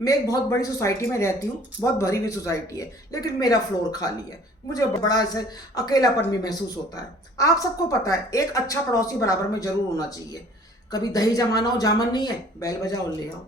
मैं एक बहुत बड़ी सोसाइटी में रहती हूँ, बहुत भरी हुई सोसाइटी है, लेकिन मेरा फ्लोर खाली है। मुझे बड़ा ऐसे अकेलापन भी महसूस होता है। आप सबको पता है, एक अच्छा पड़ोसी बराबर में जरूर होना चाहिए। कभी दही जमाना हो, जामन नहीं है, बैल बजाओ ले आओ।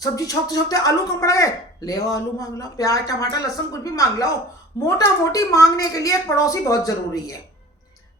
सब्जी छोकते छोकते आलू कम पड़ गए, ले आओ आलू मांग लो, प्याज टमाटर लहसुन कुछ भी मांग लो। मोटा मोटी मांगने के लिए एक पड़ोसी बहुत जरूरी है।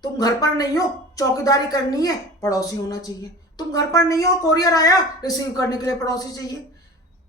तुम घर पर नहीं हो, चौकीदारी करनी है, पड़ोसी होना चाहिए। तुम घर पर नहीं हो, कोरियर आया, रिसीव करने के लिए पड़ोसी चाहिए।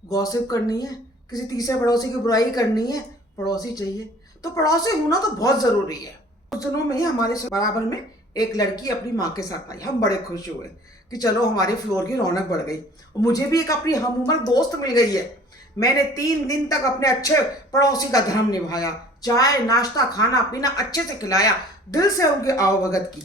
गॉसिप करनी है, किसी तीसरे पड़ोसी की बुराई करनी है, पड़ोसी चाहिए। तो पड़ोसी होना तो बहुत जरूरी है। कुछ दिनों में ही हमारे बराबर में एक लड़की अपनी माँ के साथ आई। हम बड़े खुश हुए कि चलो हमारे फ्लोर की रौनक बढ़ गई। मुझे भी एक अपनी हम उम्र दोस्त मिल गई है। मैंने 3 दिन तक अपने अच्छे पड़ोसी का धर्म निभाया। चाय नाश्ता खाना पीना अच्छे से खिलाया, दिल से उनकी आवभगत की।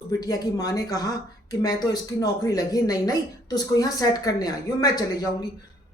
तो बिटिया की माँ ने कहा कि मैं तो इसकी नौकरी लगी नहीं नहीं तो उसको यहाँ सेट करने आई हूँ, मैं चली जाऊंगी।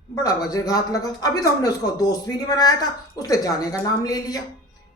बड़ा वज्रघात लगा। अभी तो हमने उसको दोस्त भी नहीं बनाया था, उसने जाने का नाम ले लिया।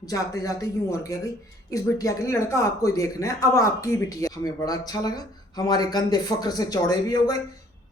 जाते जाते यूं और कह गई, इस बिटिया के लिए लड़का आपको ही देखना है, अब आपकी बिटिया। हमें बड़ा अच्छा लगा। हमारे कंधे फक्र से चौड़े भी हो गए,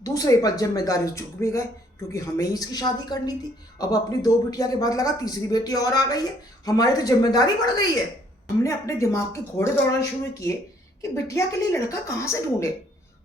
दूसरे पर जिम्मेदारी झुक भी गए, क्योंकि हमें ही इसकी शादी करनी थी। अब अपनी 2 बिटिया के बाद लगा तीसरी बेटी और आ गई है, हमारी तो जिम्मेदारी बढ़ गई है। हमने अपने दिमाग के घोड़े दौड़ाने शुरू किए कि बिटिया के लिए लड़का कहाँ से ढूंढे।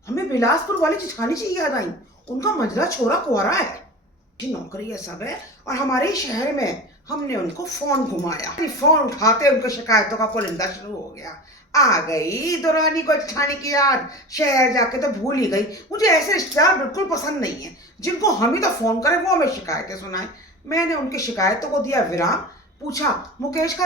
हमें बिलासपुर वाली चिछानी जी याद आई। उनका मजरा छोरा कुंवारा है, अच्छी नौकरी है, सब है, और हमारे ही शहर में। हमने उनको फोन घुमाया, फोन उठाते उनकी शिकायतों का पुलिंदा शुरू हो गया। आ गई दुरानी को ठाने की याद। शहर जाके तो भूल ही गई। मुझे ऐसे रिश्तेदार बिल्कुल पसंद नहीं है, जिनको हम ही तो फोन करें वो हमें शिकायतें सुनाए। मैंने उनकी शिकायतों को दिया विराम। पूछा, मुकेश का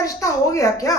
रिश्ता हो गया क्या?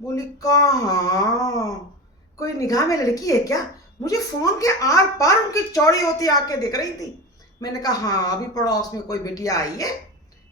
बोली, कहाँ, कोई निगाह में लड़की है क्या? मुझे फोन के आर पार उनकी चौड़ी होती आंखें दिख रही थी। मैंने कहा, हाँ अभी पड़ोस में कोई बिटिया आई है,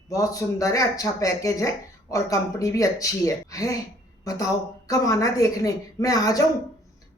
बहुत सुंदर है, अच्छा पैकेज है और कंपनी भी अच्छी है। बताओ कब आना देखने, मैं आ जाऊं?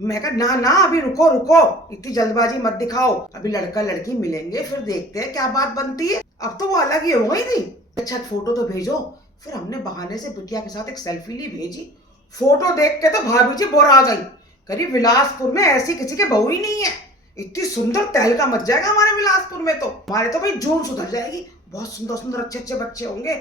मैं कहा, ना ना अभी रुको रुको, इतनी जल्दबाजी मत दिखाओ, अभी लड़का लड़की मिलेंगे फिर देखते हैं क्या बात बनती है। अब तो वो अलग ही हो गई थी। अच्छा फोटो तो भेजो। फिर हमने बहाने से बिटिया के साथ एक सेल्फी ली, भेजी। फोटो देख के तो भाभी जी बोर आ गई। करीब बिलासपुर में ऐसी किसी के बहू ही नहीं है। इतनी सुंदर तहलका मच जाएगा हमारे बिलासपुर में, तो हमारे तो भाई जून सुधर जाएगी। बहुत सुंदर सुंदर अच्छे अच्छे बच्चे होंगे।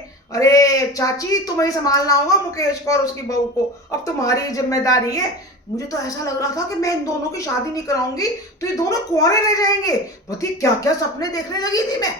अरे चाची तुम्हें ही संभालना होगा मुकेश को और उसकी बहू को, अब तुम्हारी जिम्मेदारी है। मुझे तो ऐसा लग रहा था कि मैं इन दोनों की शादी नहीं कराऊंगी तो ये दोनों कुंवारे रह जाएंगे। पति क्या क्या सपने देखने लगी थी मैं।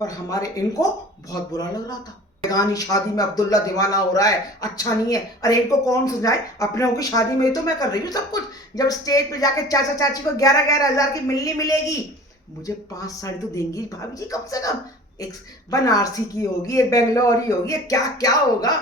पर हमारे इनको बहुत बुरा लग रहा था। बेगानी शादी में अब्दुल्ला दीवाना हो रहा है, अच्छा नहीं है। अरे इनको कौन समझाए, अपने की शादी में ही तो मैं कर रही हूँ सब कुछ। जब स्टेज पे जाके चाचा चाची को 11-11 हज़ार की मिलनी मिलेगी, मुझे 5 साड़ी तो देंगी भाभी जी कम से कम। एक बनारसी की होगी, एक बेंगलोरी होगी, क्या क्या होगा।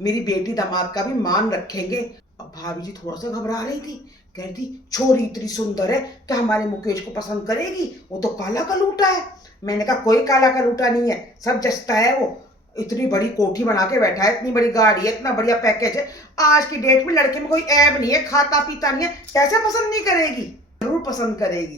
मेरी बेटी दामाद का भी मान रखेंगे। अब भाभी जी थोड़ा सा घबरा रही थी, कह रही थी छोरी इतनी सुंदर है, क्या हमारे मुकेश को पसंद करेगी? वो तो काला कलूटा है। मैंने कहा, कोई काला कलूटा नहीं है, सब जचता है वो। इतनी बड़ी कोठी बना के बैठा है, इतनी बड़ी गाड़ी है, इतना बढ़िया पैकेज है। आज की डेट में लड़के में कोई ऐब नहीं है, खाता पीता नहीं है, कैसे पसंद नहीं करेगी? जरूर पसंद करेगी।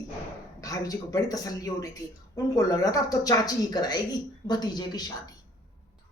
भाभी जी को बड़ी तसल्ली हो रही थी। उनको लग रहा था अब तो चाची ही कराएगी भतीजे की शादी।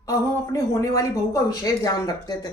अब हम अपने होने वाली बहू का विशेष ध्यान रखते थे।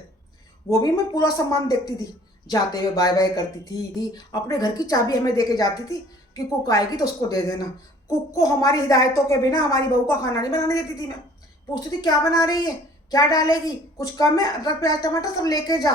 वो भी मैं पूरा सम्मान देखती थी, जाते हुए बाय बाय करती थी। अपने घर की चाबी हमें देके जाती थी कि कुक आएगी तो उसको दे देना। कुक को हमारी हिदायतों के बिना हमारी बहू का खाना नहीं बनाने देती थी मैं। पूछती थी क्या बना रही है, क्या डालेगी, कुछ कम है, अदरक प्याज टमाटर सब लेके जा।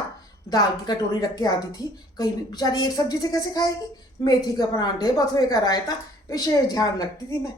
दाल की कटोरी रख के आती थी। कहीं भी बेचारी एक सब्जी से कैसे खाएगी। मेथी के परांठे, बथुए का रायता, विशेष ध्यान रखती थी मैं।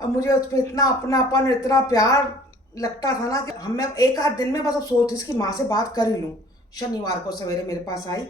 अब मुझे उस पर इतना अपनापन, इतना प्यार लगता था ना कि हमें एक आध दिन में बस अब सोचती इसकी माँ से बात कर ही लूँ। शनिवार को सवेरे मेरे पास आई,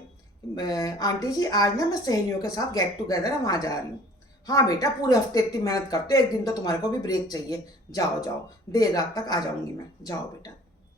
आंटी जी आज ना मैं सहेलियों के साथ गेट टुगेदर है, वहाँ जा रही हूँ। हाँ बेटा, पूरे हफ्ते इतनी मेहनत करते हो, एक दिन तो तुम्हारे को भी ब्रेक चाहिए। जाओ जाओ, देर रात तक आ जाऊंगी मैं, जाओ बेटा।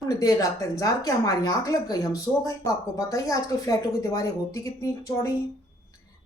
हमने देर रात तक इंतजार किया, हमारी आंख लग गई, हम सो गए। आपको पता ही है आजकल फ्लैटों की दीवारें होती कितनी चौड़ी हैं,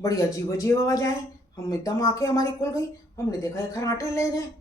बड़ी अजीब अजीब आवाज आई। हम एकदम आंखें हमारी खुल गई। हमने देखा ये खराटे ले रहे हैं,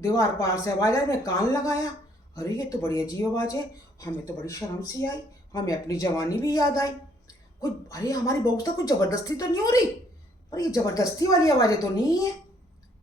दीवार पार से आवाज आई, मैं कान लगाया, अरे ये तो बड़ी अजीब आवाज है। हमें तो बड़ी शर्म सी आई, हमें अपनी जवानी भी याद आई। कुछ, अरे हमारी बहू से कुछ जबरदस्ती तो नहीं हो रही? पर ये जबरदस्ती वाली आवाजें तो नहीं है।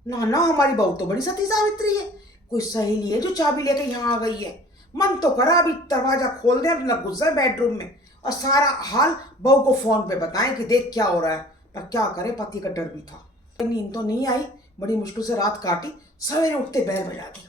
ना ना, हमारी बहू तो बड़ी सती सावित्री है, कोई सहेली है जो चाबी लेके यहाँ आ गई है। मन तो करा अभी दरवाजा खोल दे, अपना घुस जाए बेडरूम में और सारा हाल बहू को फोन पे बताएं कि देख क्या हो रहा है। पर क्या करे, पति का डर भी था। नींद तो नहीं आई, बड़ी मुश्किल से रात काटी। सवेरे उठते बैल बजा दी,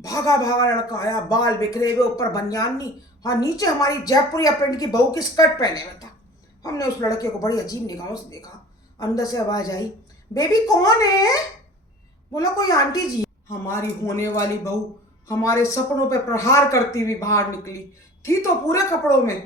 भागा भागा लड़का आया, बाल बिखरे हुए, ऊपर बनियान नहीं, हाँ नीचे हमारी जयपुरी प्रिंट की बहू की स्कर्ट पहने हुआ था। हमने उस लड़के को बड़ी अजीब निगाहों से देखा। अंदर से आवाज आई, बेबी कौन है? बोला कोई आंटी जी। हमारी होने वाली बहू हमारे सपनों पे प्रहार करती हुई बाहर निकली। थी तो पूरे कपड़ों में,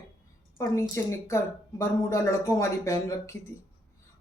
पर नीचे निक्कर बरमूडा लड़कों वाली पहन रखी थी।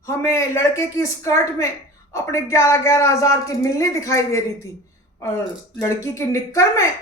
हमें लड़के की स्कर्ट में अपने 11,000 की मिलनी दिखाई दे रही थी, और लड़की की निक्कर में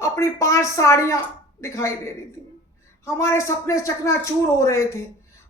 अपनी 5 साड़ियाँ दिखाई दे रही थी। हमारे सपने चकनाचूर हो रहे थे।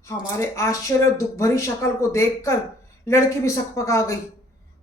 हमारे आश्चर्य दुख भरी शक्ल को देखकर लड़की भी सकपका गई।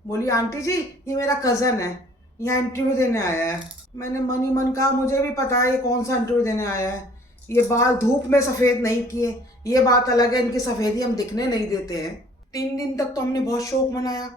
बोली आंटी जी ये मेरा कज़न है, यहाँ इंटरव्यू देने आया है। मैंने मन ही मन कहा मुझे भी पता है ये कौन सा इंटरव्यू देने आया है। ये बाल धूप में सफ़ेद नहीं किए, ये बात अलग है, इनकी सफ़ेदी हम दिखने नहीं देते हैं। 3 दिन तक तो हमने बहुत शौक मनाया।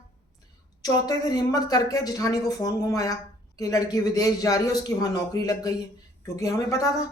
चौथे दिन हिम्मत करके जेठानी को फ़ोन घुमाया कि लड़की विदेश जा रही है, उसकी वहाँ नौकरी लग गई है। क्योंकि हमें पता था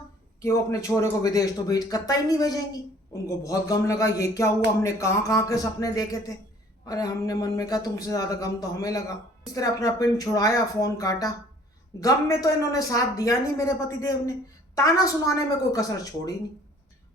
कि वो अपने छोरे को विदेश तो कत्ता ही नहीं भेजेंगी। उनको बहुत गम लगा, ये क्या हुआ, हमने कहाँ कहाँ के सपने देखे थे। अरे हमने मन में कहा तुमसे ज़्यादा गम तो हमें लगा। इस तरह अपना पिंड छुड़ाया, फ़ोन काटा। गम में तो इन्होंने साथ दिया नहीं, मेरे पतिदेव ने ताना सुनाने में कोई कसर छोड़ी नहीं।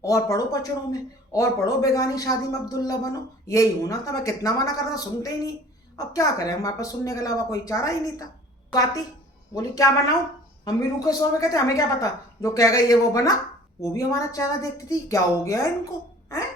और पढ़ो पचड़ों में, और पढ़ो बेगानी शादी में अब्दुल्ला बनो, यही होना था। मैं कितना मना कर रहा, सुनते ही नहीं। अब क्या करें, हमारे पास सुनने के अलावा कोई चारा ही नहीं था। काती बोली क्या बनाऊं? हम भी रूखे स्वर में कहते हमें क्या पता, जो कह गई ये वो बना। वो भी हमारा चेहरा देखती थी, क्या हो गया है इनको, हैं?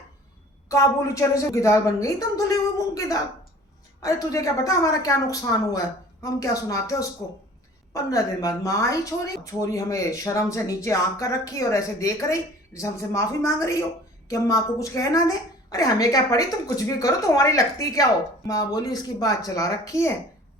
काबुली चने से की दाल बन गई तुम धुले हुए मूंग की दाल। अरे तुझे क्या पता हमारा क्या नुकसान हुआ है, हम क्या सुनाते उसको। 15 दिन बाद माँ आई छोरी। छोरी हमें शर्म से नीचे आंख कर रखी और ऐसे देख रही जैसे हमसे माफी मांग रही हो कि हम माँ को कुछ कह ना दे। अरे हमें क्या पड़ी, तुम कुछ भी करो, तुम्हारी लगती क्या हो। माँ बोली इसकी बात चला रखी है,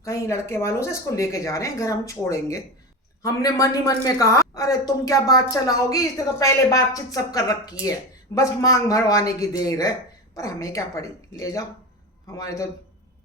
कहीं लड़के वालों से इसको लेके जा रहे हैं घर, हम छोड़ेंगे। हमने मन ही मन में कहा अरे तुम क्या बात चलाओगी, इसने तो पहले बातचीत सब कर रखी है, बस मांग भरवाने की देर है। पर हमें क्या पड़ी, ले जाओ। हमारे तो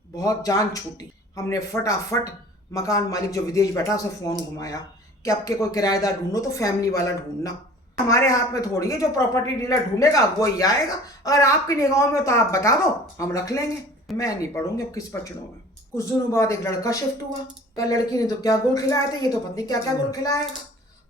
बहुत जान छूटी। हमने फटाफट मकान मालिक जो विदेश बैठा उसे फ़ोन घुमाया कि अब के कोई किराएदार ढूंढो तो फैमिली वाला ढूंढना, हमारे हाथ में थोड़ी है, जो प्रॉपर्टी डीलर ढूंढेगा वो ही आएगा। अगर आपकी निगाहों में तो आप बता दो, हम रख लेंगे। मैं नहीं पढ़ूंगी अब किस पचड़ों में। कुछ दिनों बाद एक लड़का शिफ्ट हुआ। क्या लड़की ने तो क्या गुल खिलाए थे, ये तो पत्नी क्या क्या गुल खिलाएगा।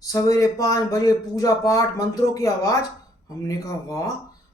सवेरे 5 बजे पूजा पाठ मंत्रों की आवाज़। हमने कहा वाह,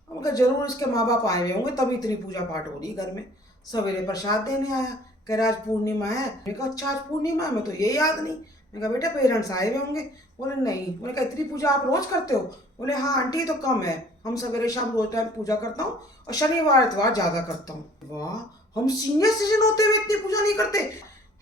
हम कहा जरूर इसके माँ बाप आए हुए होंगे तभी इतनी पूजा पाठ हो रही घर में। सवेरे प्रसाद देने आया, कह रहा आज पूर्णिमा है। मैंने कहा अच्छा आज पूर्णिमा है, मैं तो ये याद नहीं। मैंने कहा बेटा पेरेंट्स आए हुए होंगे। बोले नहीं। मैंने कहा इतनी पूजा आप रोज़ करते हो? बोले हाँ आंटी तो कम है, हम सवेरे शाम रोज टाइम पूजा करता हूँ और शनिवार इतवार ज़्यादा करता हूँ। वाह, हम सीनियर सिटीजन होते हुए इतनी पूजा नहीं करते।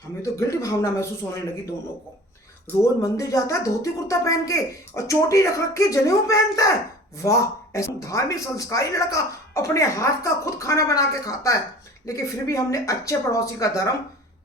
हमें तो गिल्ट भावना महसूस होने लगी दोनों को। रोज मंदिर जाता है धोती कुर्ता पहन के और चोटी रख रख के जनेऊ पहनता है। वाह, ऐसा धार्मिक संस्कारी लड़का अपने हाथ का खुद खाना बना के खाता है। लेकिन फिर भी हमने अच्छे पड़ोसी का धर्म,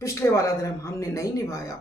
पिछले वाला धर्म हमने नहीं निभाया।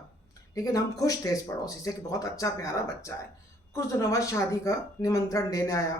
लेकिन हम खुश थे इस पड़ोसी से कि बहुत अच्छा प्यारा बच्चा है। कुछ दिनों बाद शादी का निमंत्रण देने आया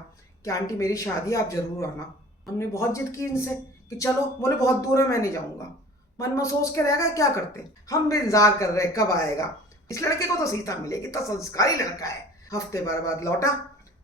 कि आंटी मेरी शादी आप जरूर आना। हमने बहुत जिद की इनसे कि चलो। बोले बहुत दूर है मैं नहीं जाऊंगा। मन में सोच के रह गए क्या करते, हम भी इंतजार कर रहे कब आएगा। इस लड़के को तो सीता मिलेगी, तो संस्कारी लड़का है। हफ्ते भर बाद लौटा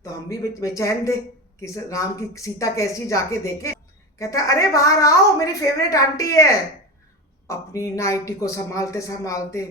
तो हम भी बेचैन थे कि राम की सीता कैसी, जाके देखे। कहता अरे बाहर आओ, मेरी फेवरेट आंटी है। अपनी नाइटी को संभालते संभालते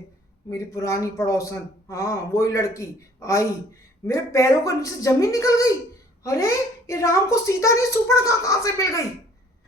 मेरी पुरानी पड़ोसन, हाँ वही लड़की आई, मेरे पैरों को नीचे जमीन निकल गई। अरे ये राम को सीता नहीं सुपर्ण कहाँ से मिल गई।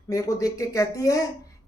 मेरे को देख के कहती है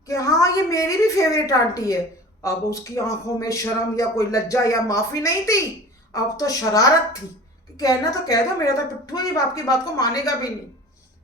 कि हाँ ये मेरी भी फेवरेट आंटी है। अब उसकी आंखों में शर्म या कोई लज्जा या माफी नहीं थी, अब तो शरारत थी कि कहना तो कह दो, मेरा तो पिट्ठू ही बाप की बात को मानेगा भी नहीं।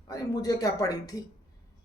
अरे मुझे क्या पड़ी थी,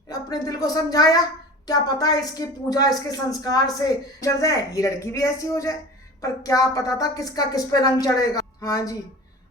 अपने दिल को समझाया, क्या पता इसकी पूजा इसके संस्कार से चढ़ जाए, ये लड़की भी ऐसी हो जाए। पर क्या पता था किसका किस पे रंग चढ़ेगा। हाँ जी,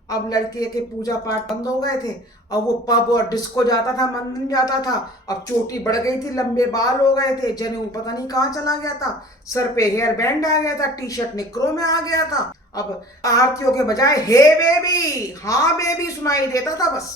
अब लड़के के पूजा पाठ बंद हो गए थे। अब वो पब और डिस्को जाता था, मंदिर जाता था। अब चोटी बढ़ गई थी, लंबे बाल हो गए थे, जनेऊ पता नहीं कहाँ चला गया था, सर पे हेयर बैंड आ गया था, टी शर्ट निकरों में आ गया था। अब आरतियों के बजाय हे बेबी, हाँ बेबी सुनाई देता था बस,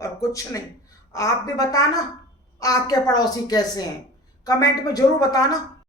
और कुछ नहीं। आप भी बताना आपके पड़ोसी कैसे हैं, कमेंट में जरूर बताना।